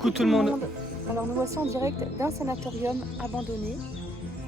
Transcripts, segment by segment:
coucou tout le monde. Alors nous voici en direct d'un sanatorium abandonné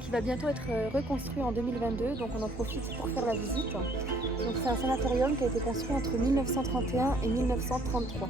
qui va bientôt être reconstruit en 2022, donc on en profite pour faire la visite. Donc c'est un sanatorium qui a été construit entre 1931 et 1933.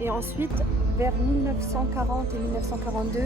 Et ensuite, vers 1940 et 1942,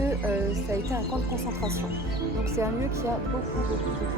ça a été un camp de concentration. Donc c'est un lieu qui a beaucoup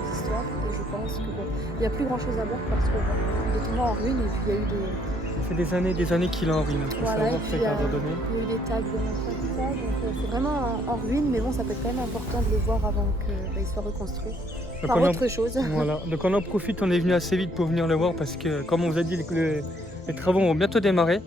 d'histoire et je pense que bon, il n'y a plus grand chose à voir parce que bon, il est tombé en ruine et puis il y a eu des... Ça fait des années qu'il est en ruine. Faut Voilà, savoir que c'est abandonné. il y a eu des tags de machin, tout ça, donc c'est vraiment en ruine, mais bon, ça peut être quand même important de le voir avant qu'il soit reconstruit. Donc Par autre chose. Voilà. Donc on en profite, on est venu assez vite pour venir le voir parce que, comme on vous a dit, les travaux vont bientôt démarrer.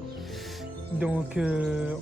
Donc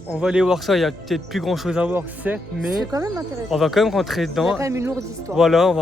on va aller voir ça, il y a peut-être plus grand chose à voir, certes, mais C'est quand même intéressant. on va quand même rentrer Il y a dedans. quand même une lourde histoire. Voilà,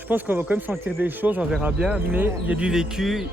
je pense qu'on va quand même sentir des choses, on verra bien, mais il y a du vécu,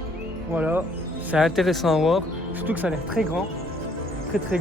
voilà, c'est intéressant à voir, surtout que ça a l'air très grand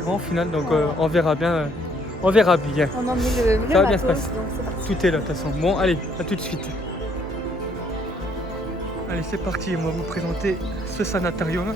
au final, donc on verra bien, On a emmené le Ça va bien se matos, passer. donc c'est parti. Tout est là de toute façon. Bon, allez, à tout de suite. Allez, c'est parti, on va vous présenter ce sanatorium.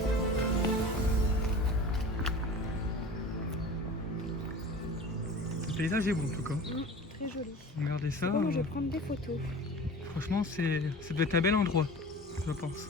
Le paysage est bon en tout cas. Très joli. Regardez ça. Bon, moi, je vais prendre des photos. Franchement, ça doit être un bel endroit, je pense.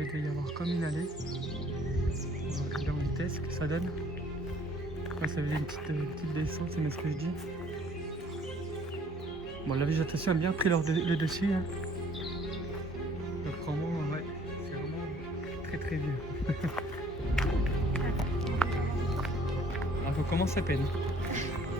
Il doit y avoir comme une allée. On va regarder en vitesse ce que ça donne. Ouais, ça faisait une petite descente, c'est bien ce que je dis. Bon, la végétation a bien pris le dessus. Hein. Donc vraiment, ouais, c'est vraiment très vieux. Alors qu'on commence à peine.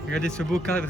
Regardez ce beau cadre,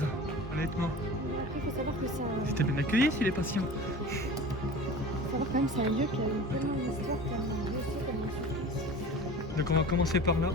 honnêtement. Après, il faut savoir que c'est un... J'étais bien accueilli s'il est patient. faut savoir quand même que c'est un lieu qui a eu tellement d'histoire, tellement de lieux aussi, tellement de surprises. Donc on va commencer par là.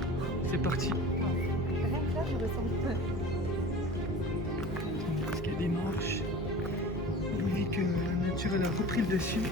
C'est parti. Rien que là, je ressens peur. Parce qu'il y a des marches. On dit que la nature elle a repris le dessus.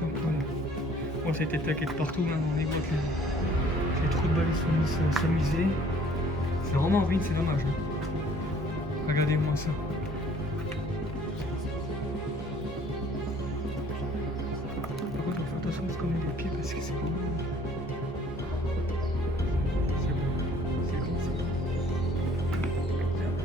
Donc voilà. Bon, ça a été plaqué de partout. Hein. On voit que les trous de balles sont mis à s'amuser. C'est vraiment en ruine, c'est dommage. Hein. Regardez-moi ça. Par contre, on fait attention à ce qu'on met les pieds parce que c'est vraiment. C'est bon. C'est grand ça.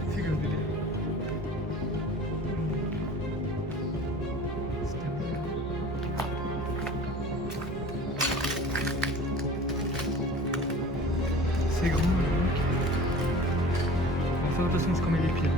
C'est grand bébé. C'était bon. C'est grand là, donc. On va faire attention à ce qu'on met les pieds.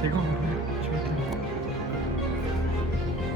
C'est grand, hein, tu vois que.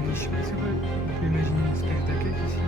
Mais je sais pas, c'est vrai. On peut imaginer un spectacle ici.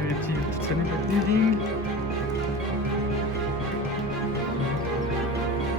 Et les petites fenêtres de building.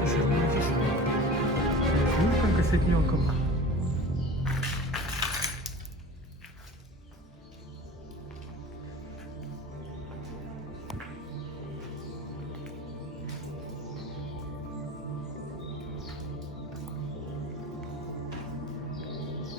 C'est vraiment juste. C'est ouf comme que cette nuit encore.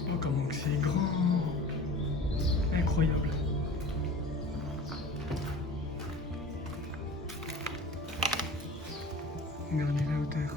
Oh, comment que c'est grand! Incroyable! Regardez la hauteur.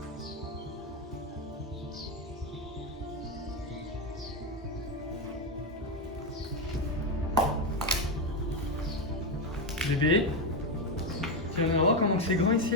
Bébé, tu viens de voir comment c'est grand ici?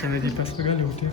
Ça me dépasse, regarde les hauteurs.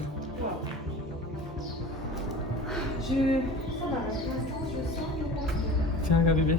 Ça va, pour l'instant, je sens que pas. Tiens, regarde bébé.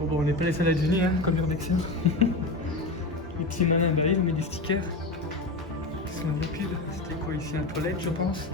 Bon, on n'est pas les seuls à être venus, hein, comme l'Urdexien. Les petits malins derrière, on met des stickers. Qui sont des pubs. C'était quoi ici? Un toilette, je pense?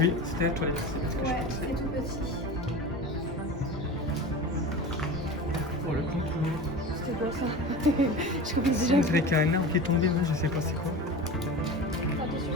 Oui, c'était la toilette, c'est bien ce que je Ouais, pensais. c'est tout petit. Oh, le concours. C'était quoi ça? Je comprends déjà. On dirait qu'il y a un arbre qui est tombé, là, je sais pas c'est quoi. Attention,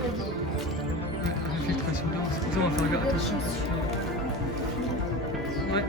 Ouais, infiltration d'eau, c'est pour ça on va faire gaffe, attention. Ouais.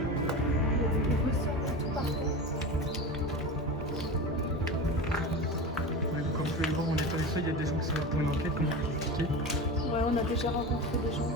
Ouais, comme vous pouvez le voir, on n'est pas les seuls, il y a des gens qui sont là pour une enquête, comme on l'a expliqué. Ouais, on a déjà rencontré des gens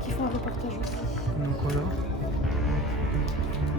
qui qui font un reportage aussi. Donc voilà.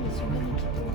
Ils sont bien équipés.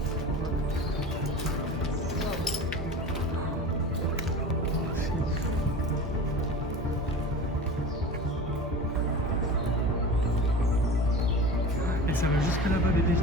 Et ça va jusque là-bas, bébé.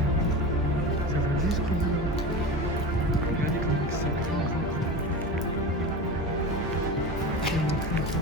Ça va jusque là-bas. Regardez comment c'est grand. Je vais vous montrer un peu.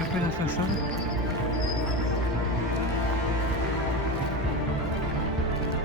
Après la façade.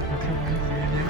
Donc là, vous voyez bien.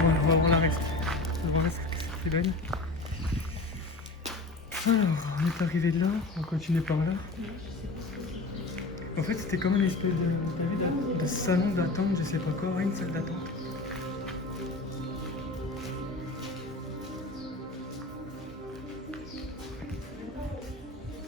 On va voir la reste. On va voir ce qui belle. Alors, on est arrivé de là, on continue par là. En fait, c'était comme une espèce de salon d'attente, je sais pas quoi, une salle d'attente.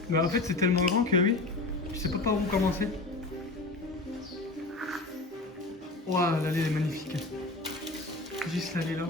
Bah, en fait, c'est tellement grand que oui, je sais pas par où commencer. Waouh, l'allée est magnifique. Juste l'allée là.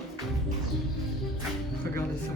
Regardez ça.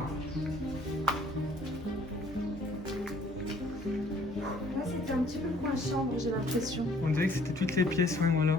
Là, c'était un petit peu le coin chambre, j'ai l'impression. On dirait que c'était toutes les pièces, ouais, voilà.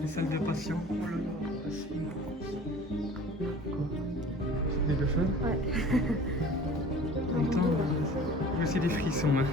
Les salles de patients. Oh là là, c'est immense. Quoi? Des deux feux? Ouais. En même temps, j'ai aussi des frissons. Hein.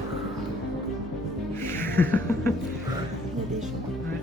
Il y a des gens. Ouais.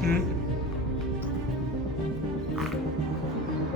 Mmh.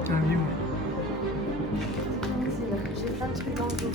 Ah oui, ouais. J'ai plein de trucs dans le dos.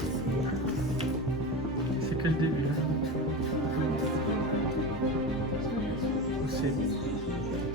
C'est que le début. Hein.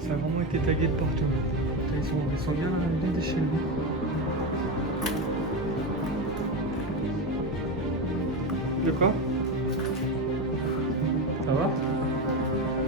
Ça a vraiment été tagué de partout. Ils sont bien déchaînés. De quoi? Ça va?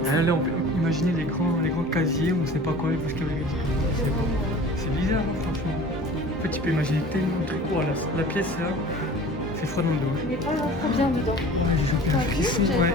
Ah, là, on peut imaginer les grands casiers, on sait pas quoi, parce que c'est bizarre, hein, franchement. En fait, tu peux imaginer tellement de trucs. Oh, la pièce là, c'est froid dans le dos. Il n'est pas trop bien dedans. Ouais, j'ai chopé un frisson, ouais.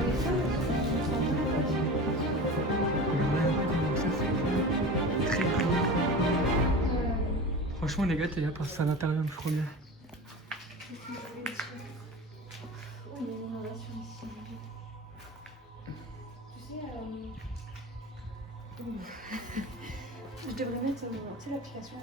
Très grand. Franchement, les gars, t'es là parce que c'est à l'intérieur, je crois bien. Il y a une innovation ici. Tu sais, je devrais mettre, tu sais, l'application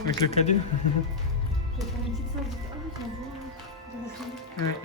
Avec le cadet? Je vais faire une petite séance de... Ah, j'avoue. Ouais.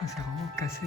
Ah, c'est vraiment cassé.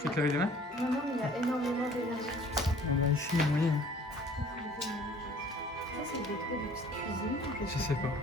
Tu te laver les mains? Non, mais il y a énormément d'énergie sur ça. Bah, ici, il y a moyen. Ça, c'est le déco de petite cuisine. Je sais pas.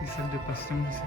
Les salles de patients, je sais pas.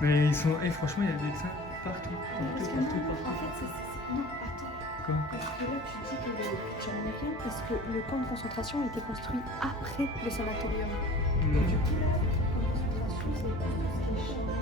Mais ils sont. Et franchement, il y a des ça partout. Parce que Partout. en fait, c'est... Non, attends. Quoi? Parce que là, tu dis que tu en as rien parce que le camp de concentration a été construit après le sanatorium. Non. Et du coup, là, le camp de concentration, c'est pas tout ce qui est chambre,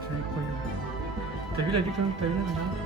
C'est incroyable. T'as vu la vue quand même? T'as vu là, regarde.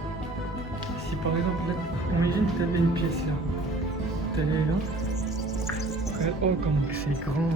Si par exemple, là, imagine que t'avais une pièce là. T'allais là. Regarde, oh, comment que c'est grand.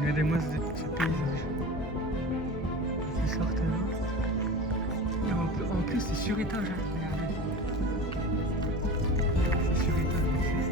Regardez-moi ce paysage. Tu sortes là. Et en plus, c'est sur étage, hein. Regardez. C'est sur étage, donc c'est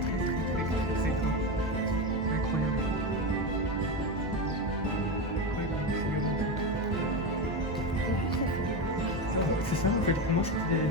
très grand. Incroyable. Incroyable, c'est magnifique. C'est ça, en fait, pour moi, c'était des...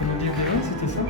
On a dit rien, c'était ça.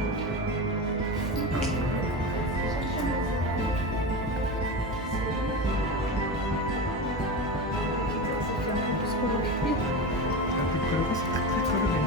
C'est très coloré.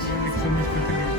C'est un examen spectaculaire.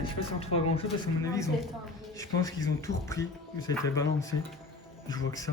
Je sais pas si on trouve grand chose parce qu'à mon avis, je pense qu'ils ont tout repris. Ça a été balancé. Je vois que ça.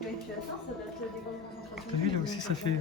Mais puis attends, ça doit être des grandes concentrations. T'as vu là aussi, ça fait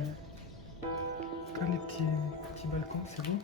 comme les petits balcons, c'est beau.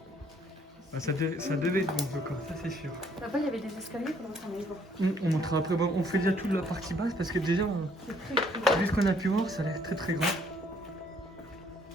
Bah, ça devait être bon ce corps, ça c'est sûr. Là-bas, il y avait des escaliers, comment on allait voir. On montrera après. Bon, on fait déjà toute la partie basse parce que déjà, C'est très vu ce qu'on a pu voir, ça a l'air très très grand.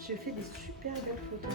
J'ai fait des super belles photos.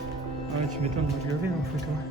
Ah ouais, tu m'étonnes, moi je l'avais en fait. Ouais.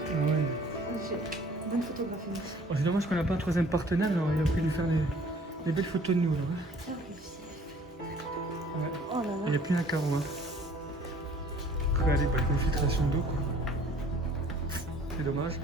Ah ouais. J'ai bonne photographie. Oh, c'est dommage qu'on n'a pas un troisième partenaire, alors il a pu lui faire des belles photos de nous là. Ouais. Ouais. Oh là Il n'y là. a plus un carreau. Hein. Regardez, bah, une filtration d'eau quoi. C'est dommage.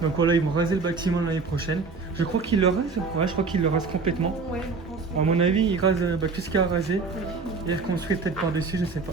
Donc voilà, ils vont raser le bâtiment l'année prochaine. Je crois qu'ils le rasent. Ouais, je crois qu'ils le rasent complètement. Ouais, je pense que... À mon avis, ils rasent tout ce qu'il y a à raser. Et reconstruire peut-être par-dessus, je sais pas.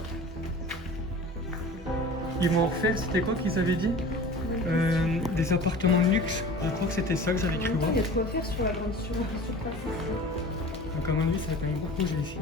Ils vont en refaire, c'était quoi qu'ils avaient dit des appartements de luxe. Je crois que c'était ça que j'avais cru voir. Il y a de quoi faire sur la grande surface ici. Donc à mon avis, ça va quand même beaucoup bouger ici.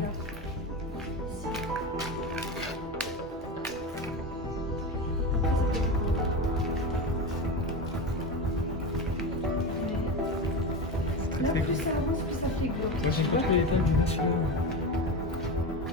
C'est très très Plus gros. ça avance, plus ça figure. Moi, j'ai pas trouvé les tailles du monsieur.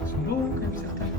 Ils sont beaux hein, quand même certains.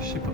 Je sais pas.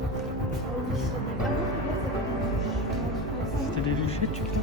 C'était des luchettes, tu crois?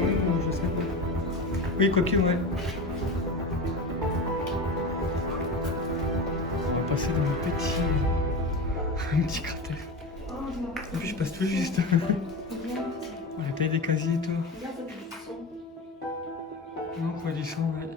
Oui, je sais pas. Oui, quoique, ouais. On va passer dans un petit cratère. En plus, je passe tout juste. Oh, la taille des casiers et tout. Non, quoi, du sang, ouais.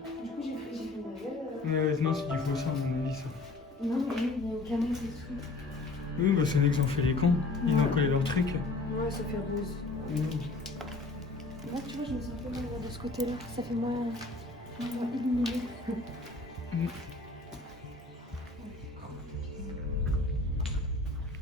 Mais non, c'est du faux sang, à mon avis, ça. Non, mais il y a une caméra et tout. Oui, bah c'est qu'ils ont fait les cons. Ils ont collé leur truc. Ouais, ça fait rose. Là, tu vois, je me sens un peu mal de ce côté-là. Ça fait moins illuminé.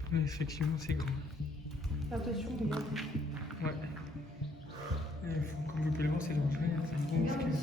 Mais effectivement, c'est grand. Attention, regarde. Ouais. Et comme vous pouvez le voir, c'est dangereux. Hein, c'est un gros escalier.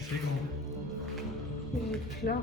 C'est grand. Et là,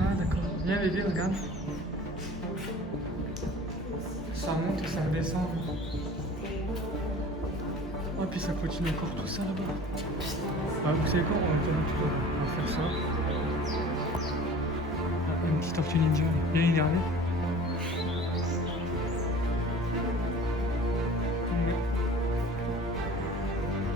Ah d'accord. Viens bébé, regarde. Ça monte et ça redescend. Oh, puis ça continue encore tout ça là-bas. Ah, vous savez quoi, on va faire ça. Ah, une petite tortue ninja, bien énervée.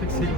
C'est que c'est grand.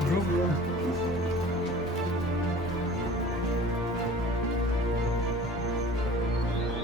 Bonjour.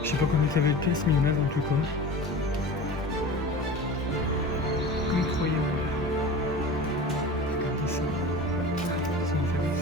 Je sais pas combien ça va être de pièces, mais il y en a en tout cas. Comme vous croyez, regardez ça. Ça me fait rire.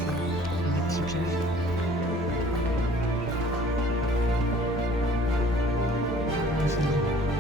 Des petits pièges. Ah, c'est bon.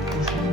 Franchement,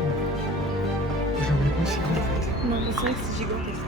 j'aurais pas aussi grand en fait. non, mais c'est vrai que c'est gigantesque.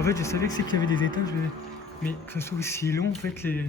En fait, je savais que c'est qu'il y avait des étages, mais que ce soit aussi long, en fait, c'est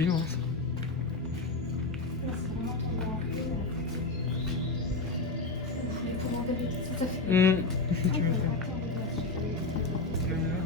immense. Tu me fais.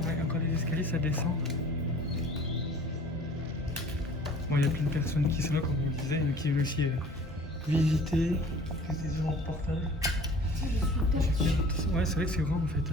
Ouais, encore des escaliers, ça descend. Bon, il y a plein de personnes qui sont là, comme on disait, qui veulent aussi visiter, plus des heures en reportage. Ouais, c'est vrai que c'est grand en fait.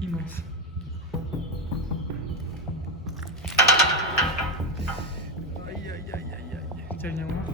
Immense. Aïe aïe aïe aïe aïe. Tiens, viens voir.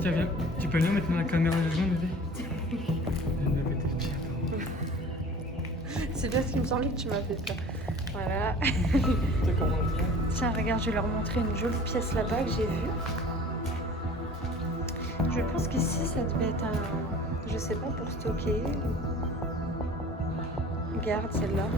Tiens, viens. Tu peux venir mettre la caméra de seconde, bébé? C'est bien ce qui me semblait que tu m'as fait peur. Voilà. Tiens, regarde, je vais leur montrer une jolie pièce là-bas que j'ai vue. Je pense qu'ici, ça devait être un... Je sais pas, pour stocker. Regarde celle-là.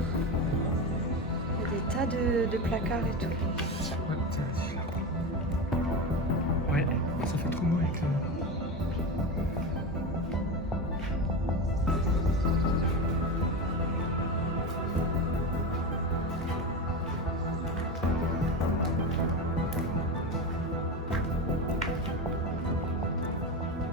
Il y a des tas de placards et tout. Tiens. Ouais, ça va, celui-là. Ouais, ça fait trop beau avec le...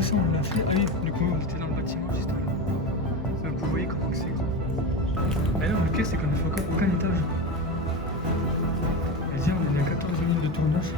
coup, ça, on l'a fait. Ah oui, du coup, on était dans le bâtiment juste là. Donc, vous voyez comment c'est grand. Mais non, le pire, c'est qu'on ne fait encore aucun étage. Vas-y, on est à 14 minutes de tournage.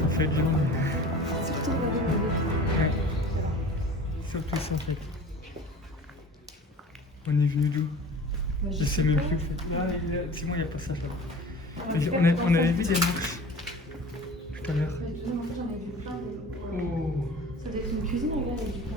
Ça fait bien, mais... Surtout regarder Ouais. Surtout ça, en fait. On est venu d'où? Je sais même plus, en fait. Là, c'est moi, il y a pas ça, là. Mais on avait vu des marches tout à l'heure. Oh. Ça doit être une cuisine, regarde, avec du pain.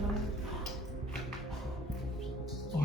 Oh,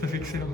ça fait excellent.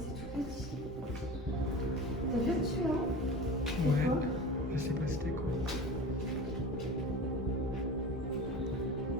C'est tout petit. T'as vu dessus, hein? Ouais. Je sais pas c'était quoi.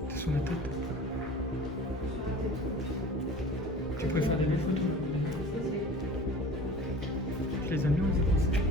C'est sur la tête. Tu préfères des belles photos? Je les aime bien, les Français.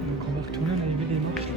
Donc on va retourner, on avait vu des marches là.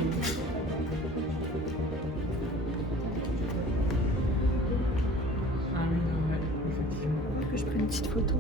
Ah oui, ouais, effectivement. Que je prenne une petite photo.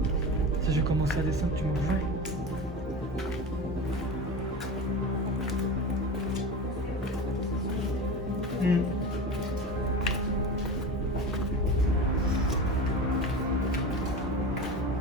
Si je commence à descendre, tu m'envoies.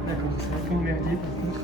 D'accord, c'est un peu emmerdé par contre.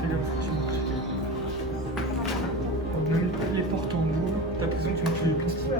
Fais gaffe, tu marches. On a mis les portes en bois. T'as l'impression que tu marches les plastiques.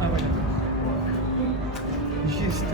Ah ouais, d'accord. Juste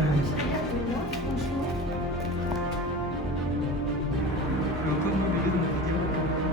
le encore nous l'idée dans la vidéo,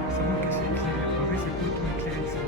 c'est moi qui suis éclairé. En vrai, c'est cool pour éclairer ça.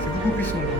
C'est beaucoup plus sombre.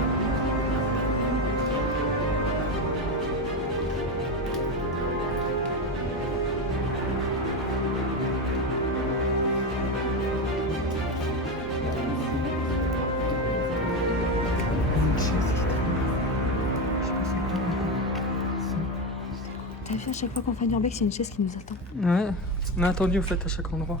T'as vu, à chaque fois qu'on fait un urbex, c'est une chaise qui nous attend. Ouais, on a attendu en fait à chaque endroit.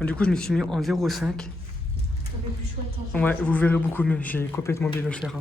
Du coup, je me suis mis en 0,5. Ça fait plus chouette en fait. Ouais, vous verrez beaucoup mieux. J'ai complètement bien le cher.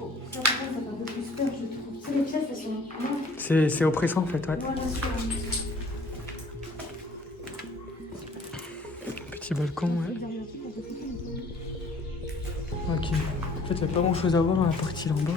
Oh, ça va faire un peu plus peur, je trouve. C'est les pièces, elles sont. Non, C'est oppressant en fait, ouais. voilà, sur Petit balcon, ouais. Ok. En fait, il n'y a pas grand chose à voir dans la partie là en bas.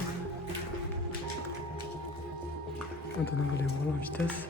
Attends, on va aller voir en vitesse.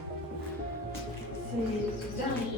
C'est dingue.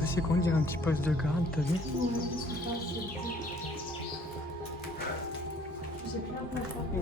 Ça, c'est quoi? On dirait un petit poste de garde, t'as vu?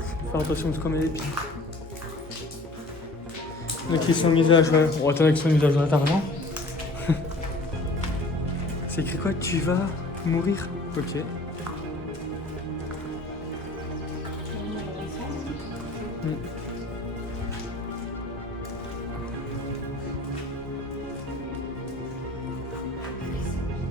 Faut faire attention de se commettre les pieds. Donc ils sont mis à jouer. Bon, attends, ils sont mis à jouer tardivement. C'est écrit quoi? Tu vas mourir? Ok.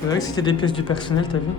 On dirait que c'était des pièces du personnel, t'as vu?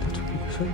T'as trouvé quelque chose?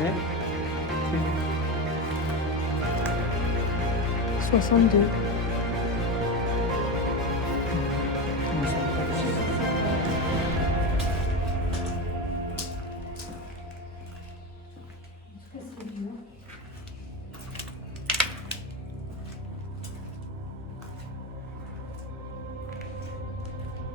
Ouais. 62.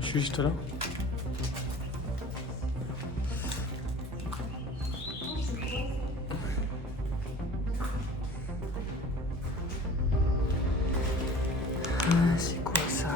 Je suis juste là. Ah, c'est quoi ça?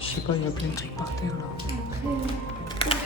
Je sais pas, il y a plein de trucs par terre là.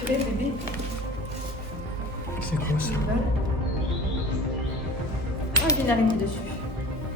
Bébé. C'est quoi ça? Ah, il y a une araignée dessus.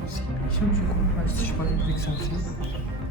C'est une mission du coup. Ah, si je parlais avec ça aussi.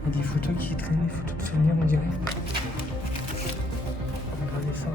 Il y a des photos qui traînent, des photos de souvenirs on dirait. Regardez ça.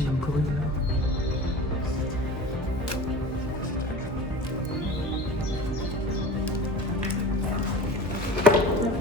Il y a encore une là.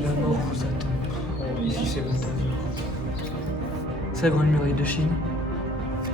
La mort vous attend. Ici c'est le tas. C'est la grande muraille de Chine.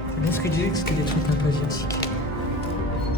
C'est bien ce que je disais que c'était des trucs un peu asiatiques.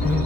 Oui.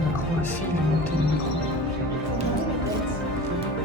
La Croatie, le Monténégro.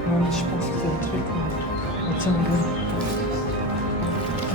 Ouais, je pense que c'est le truc. Ah tiens, regarde.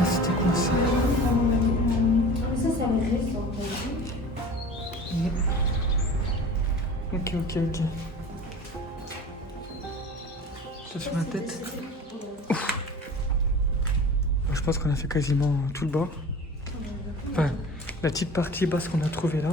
Ah, c'était quoi ça? Ça, c'est récent. Ok. Ça sur ma tête. Ouf. Je pense qu'on a fait quasiment tout le bas. Enfin, la petite partie basse qu'on a trouvée là.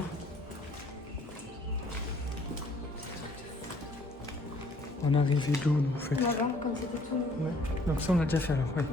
On est arrivé d'où nous en fait? Ouais. Donc ça on a déjà fait alors, ouais.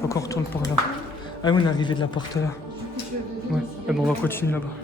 Faut qu'on retourne par là. Ah oui, on est arrivé de la porte là. Ouais. Et bon, on va continuer là-bas.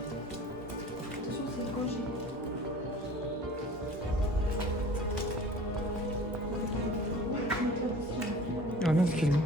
Ah non, excuse-moi.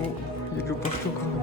Oh, il y a de l'eau partout quand même.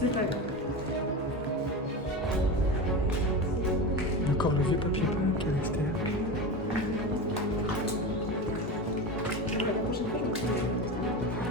C'est pas grave. Encore le vieux papier peint qui est à l'extérieur.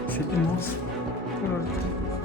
C'est immense. Oh là là.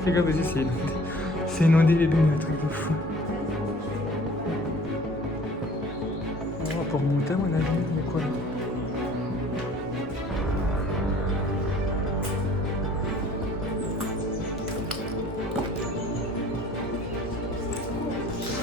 Les gars, vas-y, c'est inondé les bains, un truc de fou. On va pour remonter à mon avis, il y a quoi là?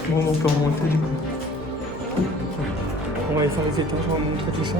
Bon, on peut remonter du coup. On va aller faire les étages, on va montrer tout ça.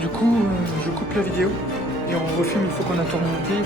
Du coup, je coupe la vidéo et on refilme une fois qu'on a tout remonté,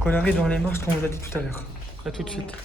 qu'on arrive dans les marches qu'on vous a dit tout à l'heure. A tout de suite.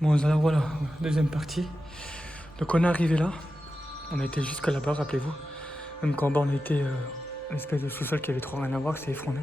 Bon, alors voilà, deuxième partie. Donc on est arrivé là, on a été jusqu'à là-bas, rappelez-vous. Même qu'en bas on a été une espèce de sous-sol qui avait trop rien à voir, c'est effondré.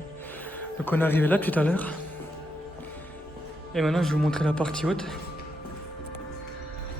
Donc on est arrivé là tout à l'heure. Et maintenant je vais vous montrer la partie haute.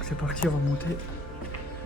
C'est parti, on va monter.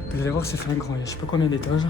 Vous allez voir, c'est fait un grand, il y a je sais pas combien d'étages.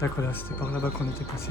D'accord, là, c'était par là-bas qu'on était passé.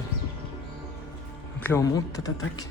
Donc là, on monte, tac, tac, tac.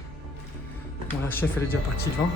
Bon, la chef, elle est déjà partie devant.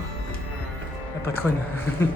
La patronne. Tac,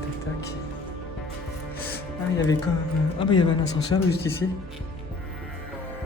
tac, tac. Ah, il y avait quand même... Ah, bah, il y avait un ascenseur juste ici.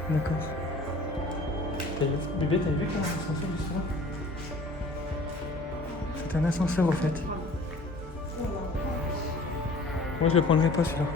D'accord. Bébé, t'avais vu qu'il y avait un ascenseur juste là? C'est un ascenseur, au fait. Moi, je le prendrai pas, celui-là.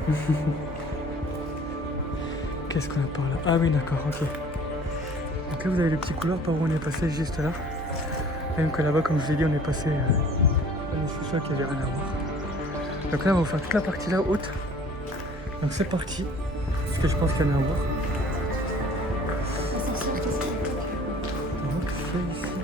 Qu'est-ce qu'on a par là? Ah oui, d'accord, ok. Donc là, vous avez le petit couloir par où on est passé juste là. Même que là-bas, comme je vous ai dit, on est passé à une sous-sol qui avait rien à voir. Donc là, on va vous faire toute la partie là haute. Donc c'est parti. Parce que je pense qu'il y en a à voir. Donc c'est ici.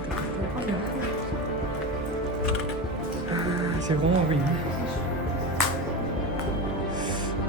Ah, c'est vraiment oui.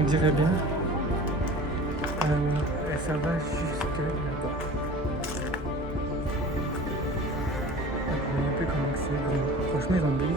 On dirait bien. Et ça va juste là-bas. Je ne sais plus comment c'est. Franchement, ils ont bien vu.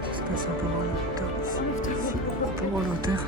Je sais pas si on peut voir la hauteur ici. On peut voir la hauteur.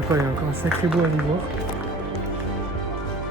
D'accord, il y a encore un sacré beau à aller voir.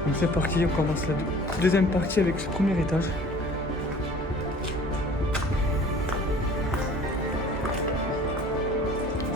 Donc c'est parti, on commence la deuxième partie avec ce premier étage.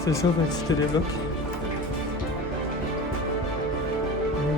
C'est ça, on va citer les blocs.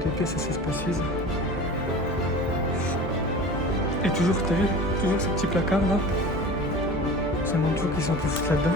Des pièces assez spacieuses. Et toujours, t'as vu, toujours ces petits placards là. Ça montre toujours qu'ils sont tous là-dedans.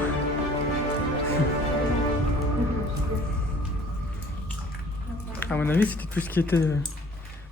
À mon avis, c'était tout ce qui était... Tu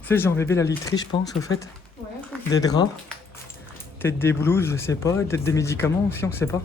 sais, j'ai enlevé la literie, je pense, au fait. des draps, peut-être des blouses, je sais pas, peut-être des médicaments aussi, on sait pas.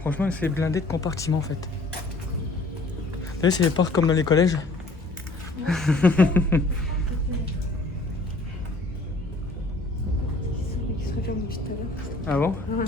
Franchement, c'est blindé de compartiments en fait. Vous savez, c'est les portes comme dans les collèges. Qui se referme depuis tout à l'heure. Ah bon? Ouais.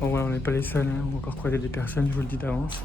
Bon ouais, on n'est pas les seuls, hein. On va encore croiser des personnes, je vous le dis d'avance.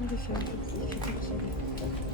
Il fait quelque chose.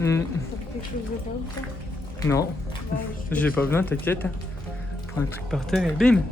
Hmm. Ça fait quelque chose de pas ou ça? Non, j'ai pas besoin, t'inquiète. Prends un truc par terre et bim.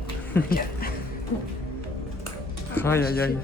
Aïe aïe aïe.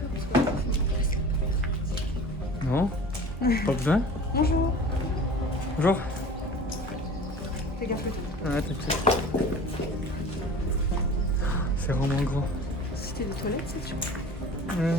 Non, pas besoin. Bonjour. Bonjour. Fais gaffe. Ah, t'inquiète. C'est vraiment grand. C'était des toilettes, c'est sûr.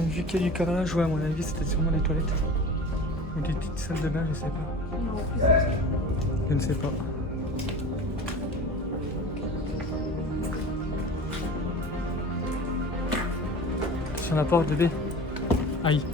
Vu qu'il y a du carrelage, ouais, à mon avis, c'était sûrement des toilettes. Ou des petites salles de bain, je sais pas. Non, Je ne sais pas. Sur la porte, bébé. Aïe.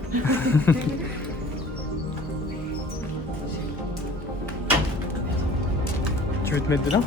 Tu veux te mettre dedans?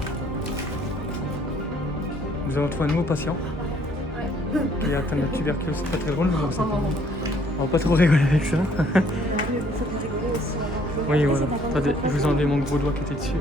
Nous allons trouver un nouveau patient. Et atteint la tuberculose, c'est pas très drôle, mais bon, c'est pas... On va pas trop rigoler avec ça. Oui, voilà. Attendez, je vous ai enlevé mon gros doigt qui était dessus.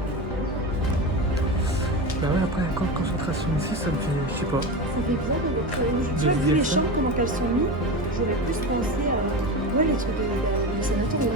Bah ouais, après, quand concentration ici, ça me fait, je sais pas. Ça fait bizarre d'être. Tu vois, vu les chambres, comment qu'elles sont mises, j'aurais plus pensé à. Ouais, les trucs de sanatorium.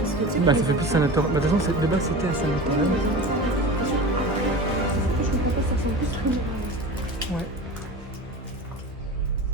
Parce que, tu sais, Bah, ça fait plus sanatorium. Bah, de toute façon, de base, c'était un sanatorium. Je comprends pas, ça ressemble plus à une. Ouais.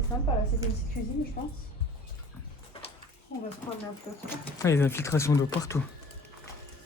C'est sympa, là, c'était une petite cuisine, je pense. On va se prendre un peu. Ah, il y a des infiltrations d'eau partout.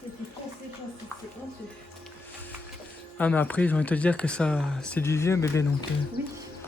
C'était conséquent, c'est honteux. Ah, mais après, j'ai envie de te dire que ça, c'est du vieux bébé, donc... Oui,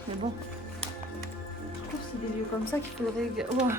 mais bon. Je trouve que c'est des lieux comme ça qu'il faudrait. Ouah.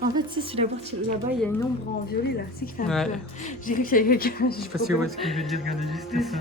En fait, si sur la porte là-bas, il y a une ombre en violet là. C'est qui fait un peu. J'ai cru qu'il y avait quelqu'un. Je sais pas si vous voyez ce qu'il veut dire, regardez juste ça.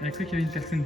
Il a cru qu'il y avait une personne.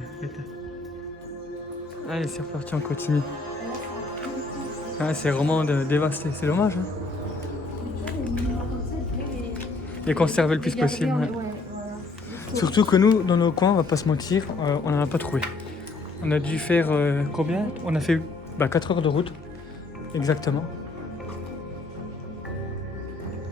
Allez, c'est reparti, on continue. Ah, c'est vraiment dévasté, c'est dommage. Hein. Et conserver le plus possible. Ouais. Surtout que nous, dans nos coins, on va pas se mentir, on n'en a pas trouvé. On a dû faire combien? On a fait 4 heures de route, exactement.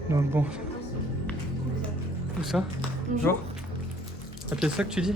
Donc bon. Où ça? Genre? La pièce là que tu dis?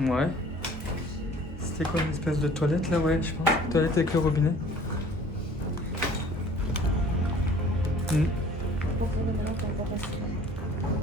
Ouais. C'était quoi, une espèce de toilette là? Ouais, je pense. Toilette avec le robinet.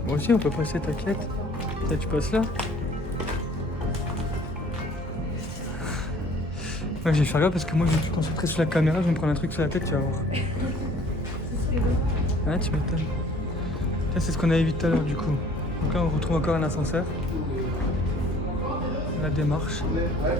Moi aussi, on peut passer, t'inquiète. Là, tu passes là. Ouais, j'ai fait gaffe parce que moi, je me suis concentré sur la caméra, je vais me prendre un truc sur la tête, tu vas voir. Ouais, tu m'étonnes. Ça, c'est ce qu'on avait vu tout à l'heure, du coup. Donc là, on retrouve encore un ascenseur. La démarche.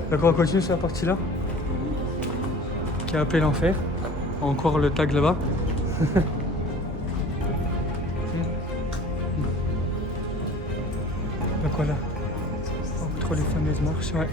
Donc, on va continuer sur la partie là. Qui est appelée l'enfer. Encore le tag là-bas. Donc voilà. On retrouve les fameuses marches, ouais.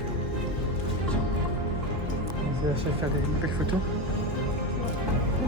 On va chercher à faire des belles photos.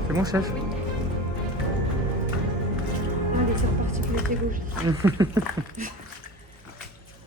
C'est bon, chef? Oui. Allez, c'est reparti pour les pédagogies.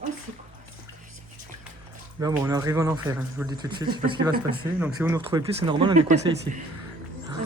Oh, c'est quoi? Ben bon, on est arrivé en enfer, hein. Je vous le dis tout de suite, je sais pas ce qui va se passer. Donc si vous ne nous retrouvez plus, c'est normal, on est coincé ici.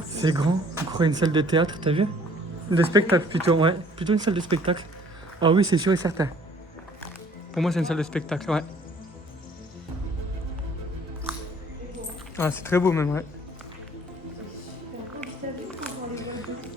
C'est grand, on croit une salle de théâtre, t'as vu? De spectacle plutôt, ouais. Plutôt une salle de spectacle. Ah oui, c'est sûr et certain. Pour moi, c'est une salle de spectacle, ouais. Ah, c'est très beau même, ouais.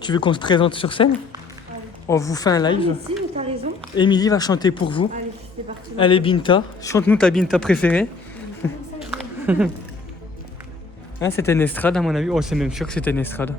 Tu veux qu'on se présente sur scène? On vous fait un live. Si, mais t'as raison. Émilie va chanter pour vous. Allez, c'est parti. Elle est Binta. Chante-nous ta Binta préférée. Ah, c'était une estrade à mon avis. Oh, c'est même sûr que c'était une estrade.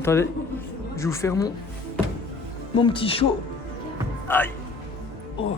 Attendez, je vais vous faire mon petit show. Aïe. Oh.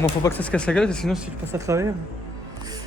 Bon, faut pas que ça se casse la gueule, parce que sinon si je passe à travers,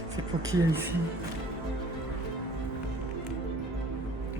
c'est pour qui ici?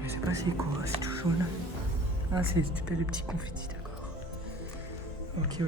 Mais c'est pas c'est quoi, c'est tout jaune. Ah, c'est le petit confetti, d'accord. Ok.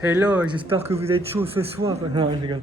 Hello, j'espère que vous êtes chaud ce soir. Non, je rigole.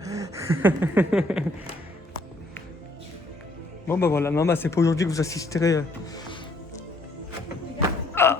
Bon, bah voilà, non, bah c'est pour aujourd'hui que vous assisterez. Ah,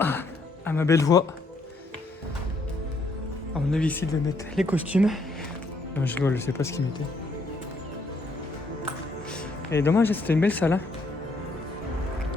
à ma belle voix. À mon avis, ici, il devait mettre les costumes. Non, je rigole, je sais pas ce qu'il mettait. Et dommage, c'était une belle salle. Hein.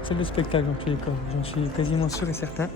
Salle de spectacle dans tous les cas, j'en suis quasiment sûr et certain.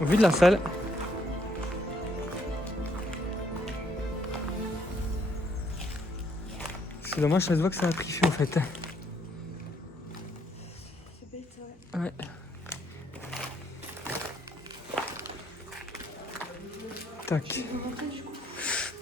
Au vu de la salle. C'est dommage, ça se voit que ça a pris feu en fait. C'est bête, ouais. Ouais. Tac. Tu veux monter du coup?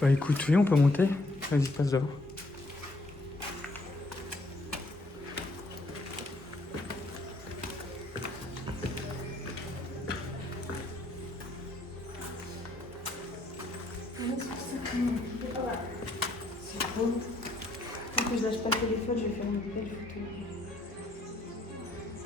Bah écoute, oui, on peut monter. Vas-y, passe devant. C'est trop. Tant que je lâche pas le téléphone, je vais faire une belle photo.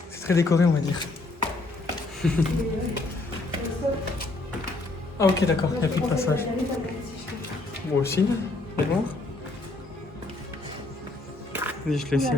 C'est très décoré, on va dire. Ah ok, d'accord, il n'y a plus de passage. Moi aussi, la noire. Vas-y, je te laisse.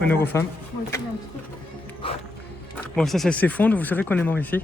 Honneur aux femmes. Moi aussi, j'ai un truc. Bon, ça s'effondre, vous savez qu'on est mort ici.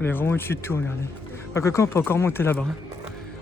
On est vraiment au-dessus de tout, regardez. Enfin, quelqu'un peut encore monter là-bas. Hein.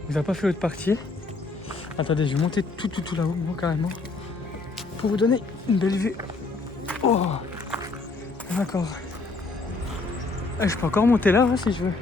On n'a pas fait l'autre partie. Attendez, je vais monter tout là-haut, moi, carrément. Pour vous donner une belle vue. Oh, d'accord. Ah, je peux encore monter là, hein, si je veux.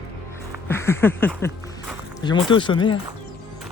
Je vais monter au sommet. Hein.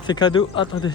C'est cadeau. Attendez.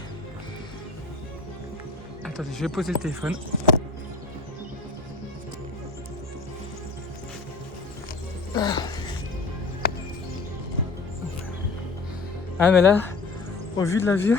Attendez, je vais poser le téléphone. Ah mais là, au vu de la vue,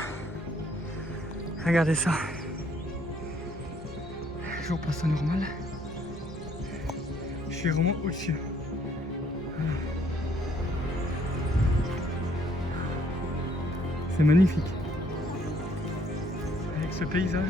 regardez ça. Je vous repasse en normal. Je suis vraiment au-dessus. C'est magnifique. Avec ce paysage.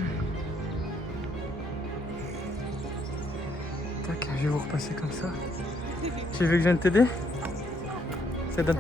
Tac, je vais vous repasser comme ça. Tu veux que je vienne t'aider? Ça donne.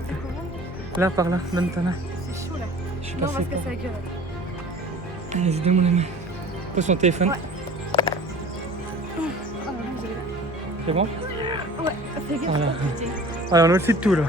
Là, par là, donne ta main. C'est chaud là. Je suis Non, on va passé se par... casser la gueule. Allez, vas-y, donne-moi la main. Pose son téléphone. Ouais. Oh, désolé. C'est bon? Ouais, fais gaffe, Voilà. putain. Alors, on est au-dessus de tout là.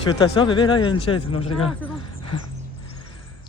Tu veux t'asseoir, bébé? Là, il y a une chaise. Non, je rigole. Ah, c'est bon.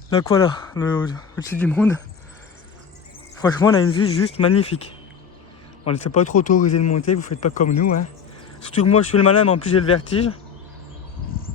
Donc voilà, au-dessus du monde. Franchement, on a une vue juste magnifique. On ne s'est pas trop autorisé de monter, vous faites pas comme nous. Hein. Surtout que moi, je suis le malin, mais en plus, j'ai le vertige.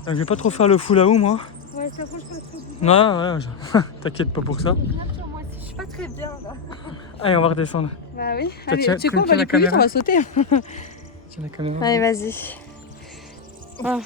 Donc, je vais pas trop faire le fou là-haut, moi. Ouais, ça franchement, je suis Ouais, t'inquiète pas pour ça. moi aussi, je suis pas très bien là. Allez, on va redescendre. Bah oui. Tiens, Allez, tiens, tu sais quoi, on tiens va la aller plus vite, on caméra. va sauter. Tiens la caméra. Allez, vas-y. Ah.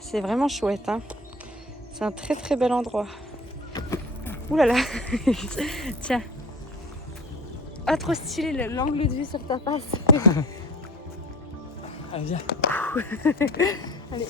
C'est vraiment chouette, hein. C'est un très très bel endroit. Ouh là là. Tiens. Ah, trop stylé l'angle de vue sur ta face. Allez, viens. Allez.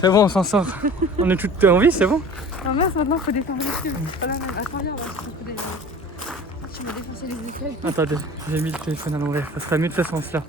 C'est bon, on s'en sort. On est toutes en vie, c'est bon? Non, mince, maintenant il faut descendre dessus. C'est pas la même. Attends, viens, on va se couper des... Tu m'as défoncé les écailles. Attendez, j'ai mis le téléphone à l'envers. Ça serait mieux de ce sens-là.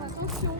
Attention.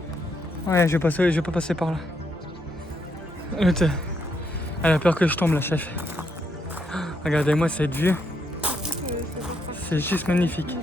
Ouais, je vais pas passer par là. Elle a peur que je tombe, la chef. Regardez-moi cette vue. C'est juste magnifique.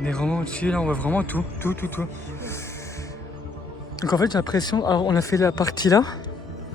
On est vraiment au-dessus, là, on voit vraiment tout. Donc en fait, j'ai l'impression... Alors, on a fait la partie là.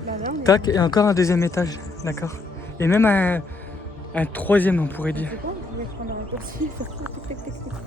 Bah là, on est... Tac, et encore un deuxième étage. D'accord. Et même un troisième, on pourrait dire. C'est bon, on va prendre un raccourci.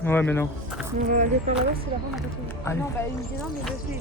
Ouais, mais non. On va aller par là, c'est la rame à côté. Allez. Non, bah il me dit non, mais je suis.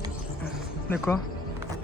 De quoi?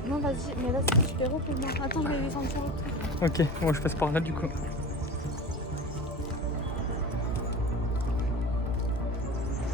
Non, vas-y, mais là c'est super haut pour moi. Attends, je vais descendre sur l'autre truc. Ok, moi je passe par là du coup.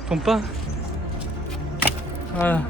Tombe pas. Voilà. En fait,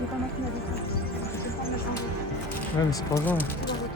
j'ai pas maintenu la descente. Je peux pas me changer. Ouais, mais c'est pas grave. On va retourner.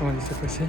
On va laisser passer.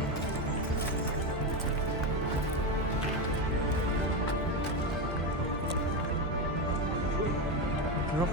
Toujours.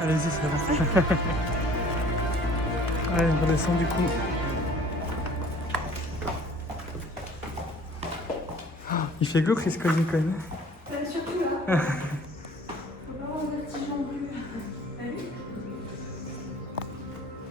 Allez-y, c'est bon. Allez, on redescend du coup. Il fait glauque, ce casier quand même. Surtout là. Faut pas avoir de vertige non plus.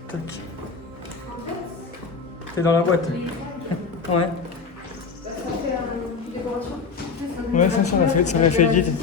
Tac. En fait, T'es dans la boîte. Ouais. ça fait une décoration. Ouais, ça aurait fait vide.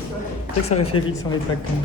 Peut-être que ça aurait fait vide sans les plaques quand même.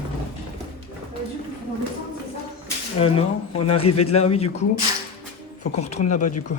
Du coup, il faut descendre, c'est ça? Non, on est arrivé de là, oui, du coup. Faut qu'on retourne là-bas, du coup.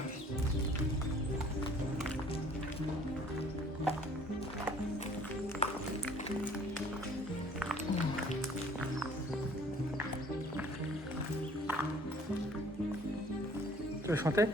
Tu veux chanter?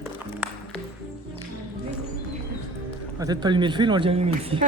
On va peut-être pas allumer le feu, ils l'ont déjà allumé ici.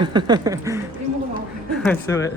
Les mouvements. Ouais, c'est vrai.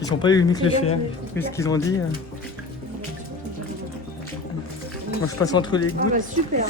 Ils sont pas allumés le feu, hein. Vu ce qu'ils ont dit. Moi je passe entre les Ah gouttes. bah super.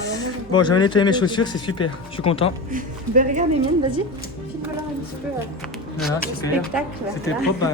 Bon, j'avais nettoyé mes chaussures, c'est super. Je suis content. Ben regarde les miennes, vas-y. Filme-leur un petit peu. Voilà, Le super. spectacle. C'était là. propre.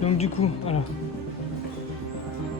Donc du coup, voilà.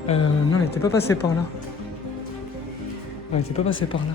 Non, elle n'était pas passée par là. Elle n'était pas passée par là.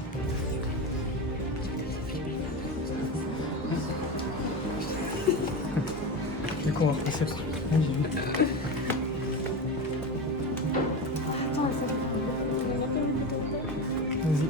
Du coup, on va repasser par là. Attends, Vas-y.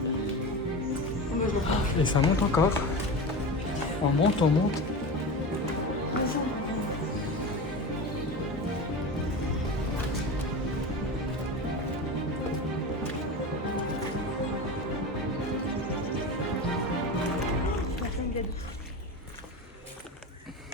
Et ça monte encore. On monte, on monte.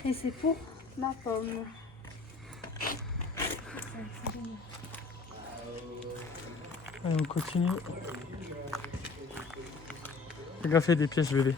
Et c'est pour ma pomme. Allez, on continue. J'ai graffé des pièges bébé.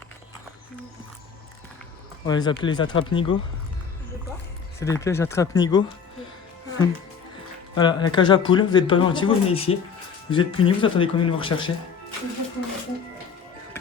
On va les appeler les attrape-nigo. De quoi? C'est des pièges attrape-nigo. Voilà, la cage à poules. Vous êtes pas gentil, vous venez ici. Vous êtes punis, vous attendez combien de vous rechercher?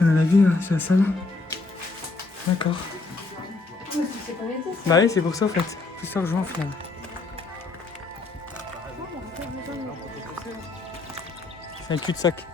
On a la vue, c'est la salle. D'accord. Bah oui, c'est pour ça en fait. Plusieurs jours en final. C'est un cul-de-sac.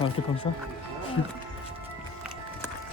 On va faire comme ça.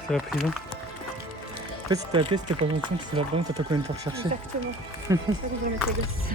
C'est la prison. En fait, si t'as appelé, c'était pas gentil, tu fais la banque, t'as pas combien de temps rechercher. Exactement. C'est ça que je vais mettre les gosses.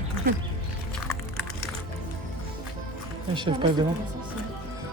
Je sais pas devant.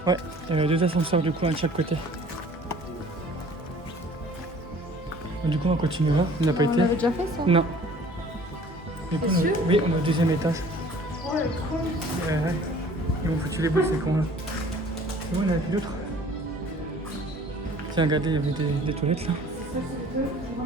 Ouais, il y avait deux ascenseurs du coup, un de chaque côté. Du coup, on continue là, on n'a pas On été. avait déjà fait ça? Non. Du coup, T'es sûr? oui, on est au deuxième étage. Oh le con. Ouais. Ils m'ont foutu les boules, ces cons là. C'est bon, il n'y en avait plus d'autres. Tiens, regardez, il y avait des toilettes là.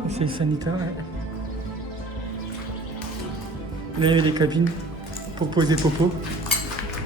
Et c'est sanitaire, ouais. Là, il y avait des cabines pour poser popo.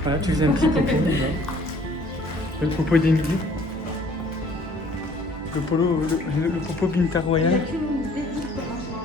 Voilà, tu faisais un petit popo. Voilà. Le popo d'Emilie. Le popo Binta Il n'y Royal. a qu'une bébite pour machin.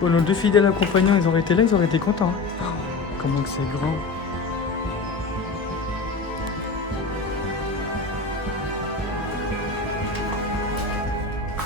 Bon, nos deux fidèles accompagnants, ils auraient été là, ils auraient été contents. Hein. Oh, comment que c'est grand.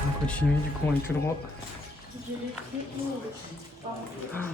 On continue, du coup on est tout droit.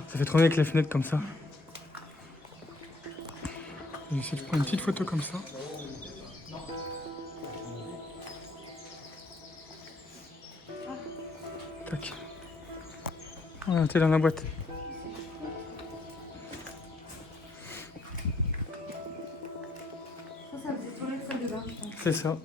Ça fait trop bien avec les fenêtres comme ça. Je vais essayer de prendre une petite photo comme ça. Tac. Voilà, t'es dans la boîte. Ça faisait toilette salle de bain, je pense. C'est ça.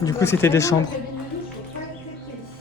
Du coup c'était des chambres.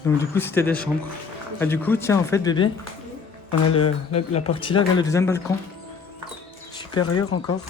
Donc du coup c'était des chambres. Ah du coup tiens en fait bébé, on a la partie là, regarde le deuxième balcon. Supérieur encore.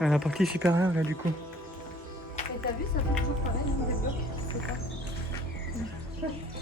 Ah, la partie supérieure là du coup. Et t'as vu, ça fait toujours pareil, hein, des blocs, c'est pas.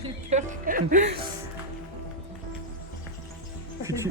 J'ai peur.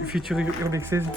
Futur Urbex 16. Ouais.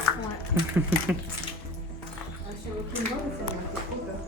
Sur aucune mode, ça m'a fait trop peur.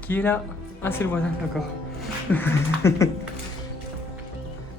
Qui est là? Ah c'est le voisin, d'accord.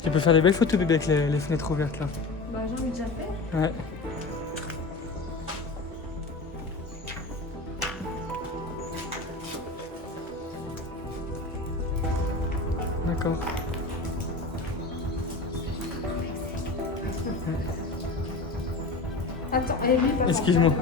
Tu peux faire des belles photos bébé avec les fenêtres ouvertes là. Bah j'en ai déjà fait. Ouais. D'accord. Attends, elle est venue, pas Excuse-moi.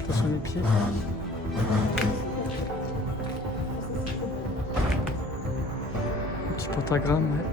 Attention les pieds. Petit pentagramme, ouais.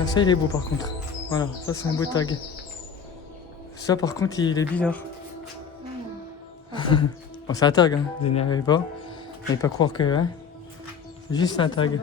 Ah, ça il est beau par contre. Voilà, ça c'est un beau tag. Ça par contre il est bizarre. Bon, c'est un tag, hein. Vous n'énervez pas. N'allez pas croire que... Hein. C'est juste un tag.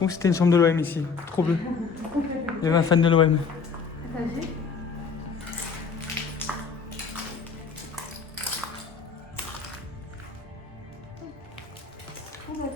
Oh, c'était une chambre de l'OM ici. Trop bleu. Il y avait un fan de l'OM.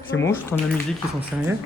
C'est moi, je prends de la musique, ils sont sérieux.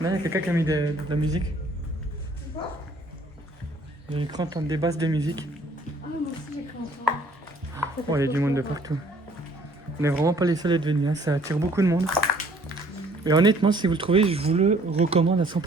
Là, il y a quelqu'un qui a mis de la musique. J'ai cru entendre des basses de musique. Ah, moi aussi j'ai cru entendre. Oh, il y a du monde de partout. On n'est vraiment pas les seuls à être venus, hein. Ça attire beaucoup de monde. Et honnêtement, si vous le trouvez, je vous le recommande à 100%.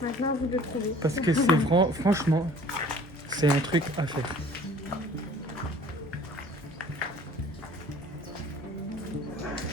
Maintenant, vous le trouvez. Parce que c'est franchement, c'est un truc à faire.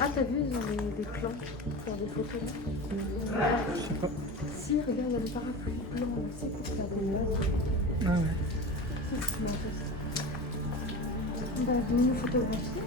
Ah, t'as vu, ils ont des plans pour des photos. Je sais pas. Si, regarde, il y a des parapluies blancs aussi pour faire des nuages. Ah ouais. On va venir nous photographier.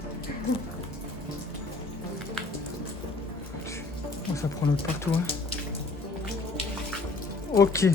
Oh, ça prend l'autre partout, hein. Ok.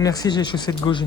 Merci, j'ai les chaussettes Gauger.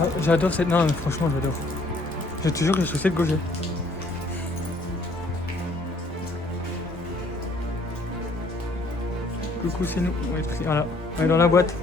Ah, j'adore cette... Non, mais franchement, j'adore. J'ai toujours les chaussettes Gauger. Coucou, c'est nous. Voilà, on est dans la boîte.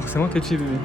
Forcément, t'es dessus, bébé.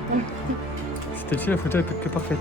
Si t'es dessus, la photo est que parfaite.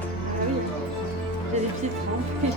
Oui, j'ai les pieds trempés.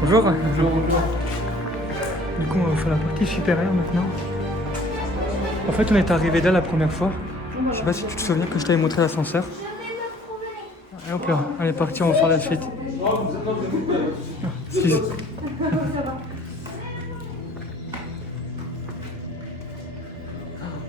Bonjour. Bonjour. Du coup, on va faire la partie supérieure maintenant. En fait, on est arrivé là la première fois. Je sais pas si tu te souviens que je t'avais montré l'ascenseur. Et hop là, on est parti, on va faire la suite. Excuse.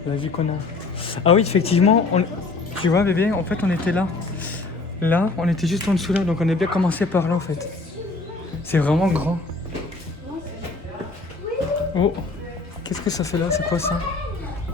La vue qu'on a. Ah oui, effectivement, tu vois bébé, en fait on était là. Là, on était juste en dessous là, donc on est bien commencé par là en fait. C'est vraiment grand. Oh, qu'est-ce que ça fait là? C'est quoi ça?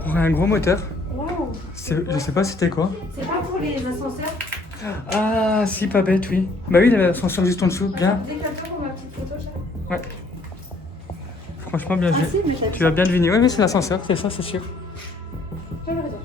On a un gros moteur. Wow. Je sais pas c'était quoi. C'est pas pour les ascenseurs? Ah si, pas bête, oui. Bah oui, il y avait l'ascenseur juste en dessous, bien. Décale-toi pour ma petite photo, chat. Ouais. Franchement bien joué. Ah si, mais t'as Tu vas bien deviner. Oui, mais c'est l'ascenseur, c'est ça, c'est sûr. Tu as raison.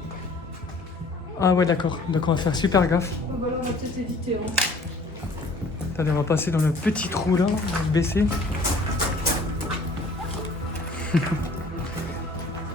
Ah ouais, d'accord. Donc on va faire super gaffe. Oh, bah là, on va peut-être éviter. Hein. Attendez, on va passer dans le petit trou là, on va se baisser.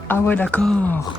Ah ouais, d'accord.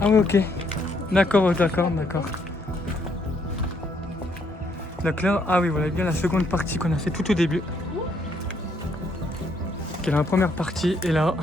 Ah ouais, ok. D'accord, d'accord, d'accord. Donc là, ah oui, voilà bien la seconde partie qu'on a fait tout au début. Qui est la première partie. Et là,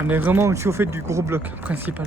on est vraiment au-dessus au fait du gros bloc principal.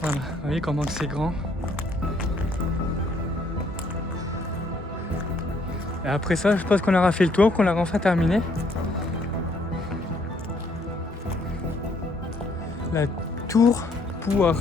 Voilà, vous voyez comment c'est grand. Et après ça, je pense qu'on aura fait le tour, qu'on aura enfin terminé. La tour Poire.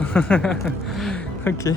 Ok.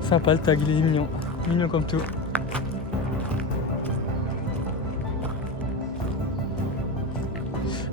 Sympa le tag, il est mignon. Mignon comme tout.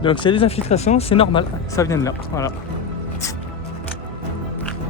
Donc c'est des infiltrations, c'est normal, ça vient de là. Voilà.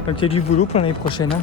Donc il y a du boulot pour l'année prochaine. Hein.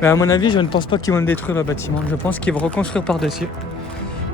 Mais à mon avis, je ne pense pas qu'ils vont détruire le bâtiment. Je pense qu'ils vont reconstruire par-dessus.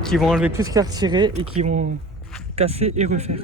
Qu'ils vont enlever tout ce qu'il y a retiré et qu'ils vont casser et refaire.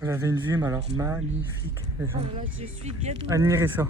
Vous avez une vue, mais alors magnifique. Les gens. Admirez ça.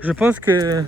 Je pense que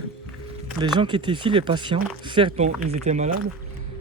les gens qui étaient ici, les patients, certes, bon, ils étaient malades,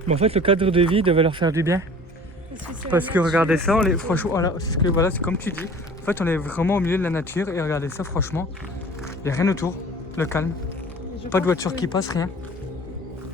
mais en fait, le cadre de vie devait leur faire du bien. Parce que regardez ça, franchement, voilà, c'est comme tu dis. En fait, on est vraiment au milieu de la nature et regardez ça, franchement, il n'y a rien autour, le calme. je Pas de pense voiture que qui passe, rien.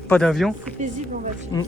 Pas d'avion. C'est paisible, on va dire. Mm. Et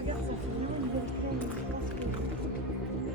regarde, ça fait vraiment une belle plaine.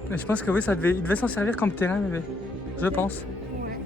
Mais je pense que oui, il devait s'en servir comme terrain, bébé. Je pense. Ouais.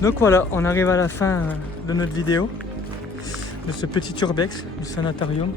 Donc voilà, on arrive à la fin de notre vidéo. De ce petit urbex du sanatorium.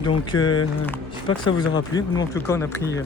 Donc j'espère que ça vous aura plu. Nous en tout cas on a pris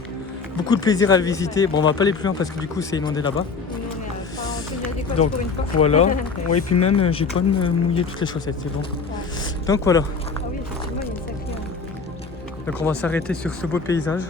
beaucoup de plaisir à le visiter. Bon on va pas aller plus loin parce que du coup c'est inondé là-bas. Oui, on est pas en tenue adéquate Donc pour une fois. voilà. Oui, et puis même j'ai pas de me mouiller toutes les chaussettes, c'est bon. Donc voilà. Ah oui, effectivement, il y a une sacrée. Donc on va s'arrêter sur ce beau paysage.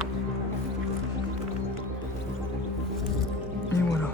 Et voilà.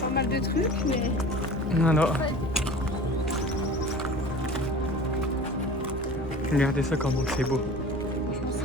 Pas mal de trucs, mais Voilà. Regardez ça comment c'est beau.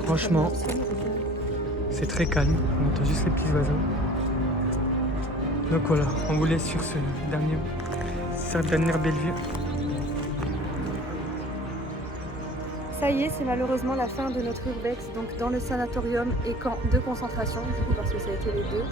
Franchement, c'est très calme. On entend juste les petits oiseaux. Donc voilà, on vous laisse sur cette dernière belle vue. ça y est, c'est malheureusement la fin de notre urbex, donc dans le sanatorium et camp de concentration, du coup parce que ça a été les deux.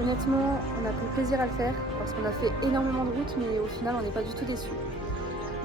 Honnêtement, on a pris plaisir à le faire parce qu'on a fait énormément de routes, mais au final, on n'est pas du tout déçus.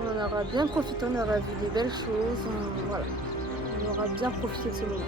On en aura bien profité, on aura vu des belles choses, on aura bien profité de ce moment.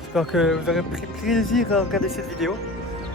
J'espère que vous aurez pris plaisir à regarder cette vidéo.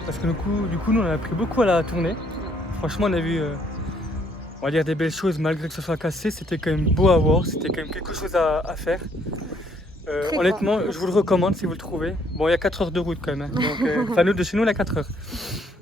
Parce que du coup, nous on a pris beaucoup à la tournée. Franchement, on a vu, on va dire, des belles choses malgré que ce soit cassé. C'était quand même beau à voir, c'était quand même quelque chose à faire. Honnêtement, je vous le recommande si vous le trouvez. Bon, il y a 4 heures de route quand même. Hein. Donc, enfin, nous, de chez nous, il y a 4 heures.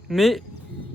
Mais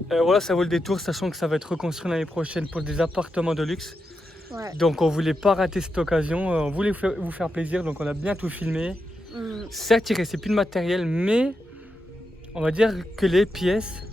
voilà, ça vaut le détour, sachant que ça va être reconstruit l'année prochaine pour des appartements de luxe. Ouais. Donc, on voulait pas rater cette occasion. On voulait vous faire plaisir, donc on a bien tout filmé. Certes, il ne restait plus de matériel, mais on va dire que les pièces,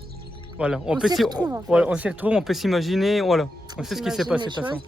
voilà, on s'y retrouve, en fait. Voilà, on s'y retrouve, on peut s'imaginer, voilà, on sait ce qui s'est passé de toute façon.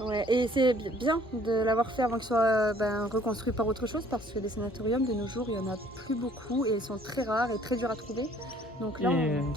Ouais, et c'est bien de l'avoir fait avant qu'il soit reconstruit par autre chose, parce que des sanatoriums de nos jours, il n'y en a plus beaucoup et ils sont très rares et très durs à trouver. Donc là,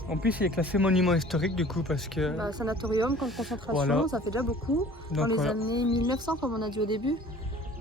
en plus, il est classé monument historique du coup, parce que... sanatorium, camp de concentration, voilà. Ça fait déjà beaucoup. Donc, dans les années 1900, comme on a dit au début.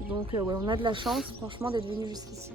Donc ouais, on a de la chance, franchement, d'être venu jusqu'ici.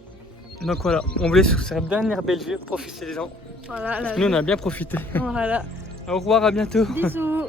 Donc voilà, on voulait sur cette dernière belle vue, profitez-en. Voilà, nous, on a bien profité. Voilà. Au revoir, à bientôt. Bisous.